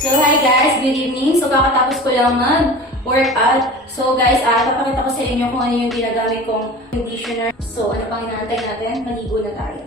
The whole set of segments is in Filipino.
So hi guys, good evening. So kakatapos ko lang mag-workout. So guys, papakita ko sa inyo kung ano yung ginagamit kong conditioner. So ano pang inaantay natin? Maligo na tayo.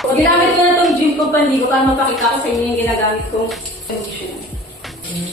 So ginamit ko na itong gym kong panligo para mapakita ko sa inyo yung ginagamit kong conditioner.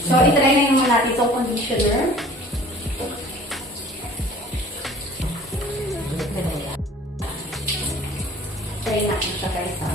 So itry na naman natin itong conditioner. Try natin siya guys ha.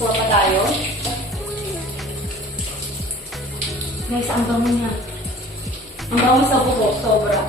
Kuha pa tayo. Guys, ang bango niya. Ang bango sa buko, sobra.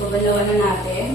So, balawan na natin.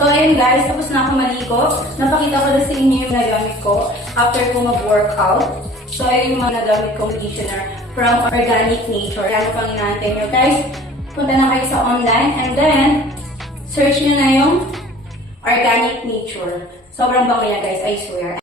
So, ayun guys, tapos na ako maligo. Napakita ko na sa inyo yung nagamit ko after ko mag-workout. So, ayun yung mga nagamit kong conditioner from Organic Nature. Ano pang inaantay nyo guys? Punta na kayo sa online and then search nyo na yung Organic Nature. Sobrang bango yan guys, I swear.